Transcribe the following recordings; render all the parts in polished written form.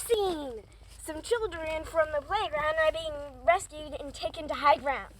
the scene! Some children from the playground are being rescued and taken to high ground.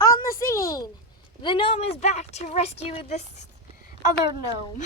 On the scene! The gnome is back to rescue this other gnome.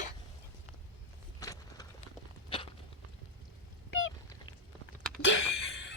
Beep!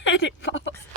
And it falls.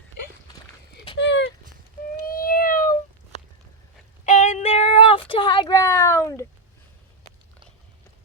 Meow! And they're off to high ground!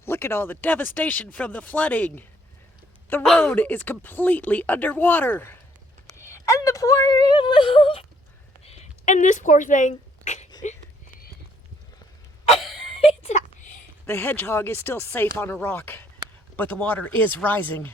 Look at all the devastation from the flooding. The road is completely underwater. And the poor little... And this poor thing. The hedgehog is still safe on a rock, but the water is rising.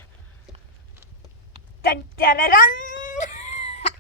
Dun, dun, dun, dun.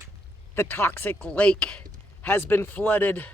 The toxic lake has been flooded.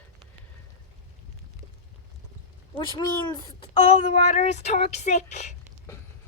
Which means all the water is toxic.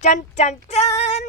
Dun, dun, dun.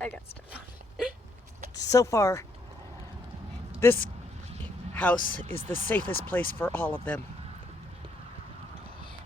I got stuff. So far, this house is the safest place for all of them.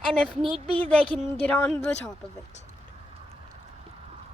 And if need be, they can get on the top of it.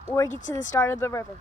Or get to the start of the river.